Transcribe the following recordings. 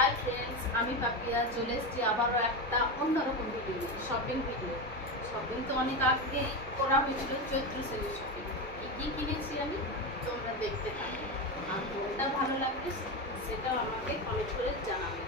Hi friends, আমি পাপিয়া চলে এসেছি আবারও একটা অন্যরকম ভিডিও, শপিং ভিডিও। শপিং তো অনেক আগে করা হয়েছিল, চৈত্র সেলের শপিং। কী কিনেছি আমি তোমরা দেখতে থাকো, আর কোনটা ভালো লাগবে সেটাও আমাকে কমেন্ট করে জানাবে।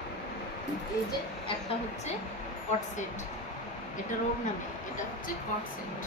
এই যে একটা হচ্ছে কট সেট, এটা রোগ নামে, এটা হচ্ছে কট সেট।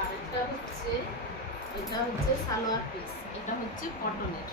আর এটা হচ্ছে সালোয়ার পিস, এটা হচ্ছে কটনের।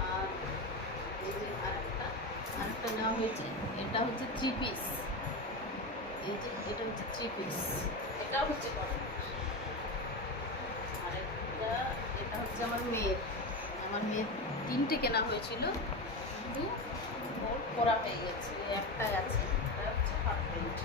আর এই যে আরেকটা নেওয়া হয়েছে, এটা হচ্ছে থ্রি পিস। এই যে এটা হচ্ছে থ্রি পিস, এটাও হচ্ছে কটন। আরেকটা, এটা হচ্ছে আমার মেয়ের তিনটে কেনা হয়েছিল, কিন্তু ওর করা হয়ে গেছে, একটাই আছে, এটা হচ্ছে হাফ প্যান্ট।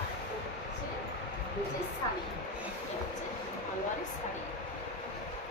আরেকটা হচ্ছে শাড়ি, এটা হচ্ছে মালবারি শাড়ি,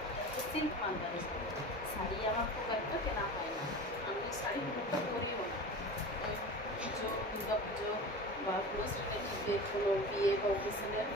এটা হচ্ছে সিল্ক মালবারি শাড়ি। শাড়ি আমার খুব একটা কেনা হয় না, আমি শাড়ি খুব একটা পরিও না। ওই পুজো, দুর্গা পুজো বা কোনো রিলেটিভদের কোনো বিয়ে বা অকেশনের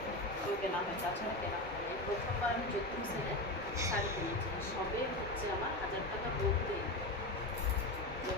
কেনা হয়, তাছাড়া কেনা হয় না। এই প্রথমবার আমি চৈত্র সেলে শাড়ি কিনেছি, সবে হচ্ছে আমার 1000 টাকা মধ্যে। তো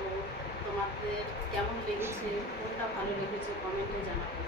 তোমাদের কেমন লেগেছে, কোনটা ভালো লেগেছে কমেন্টে জানাবে।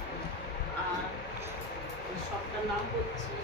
আর সবটার নাম বলছি,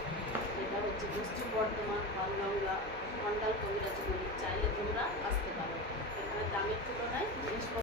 এটা হচ্ছে পশ্চিম বর্ধমান বালগঙ্গা মন্ডল কবিরাজ গলি। চাইলে তোমরা আসতে পারো, এখানে দামের তুলনায় জিনিসপত্র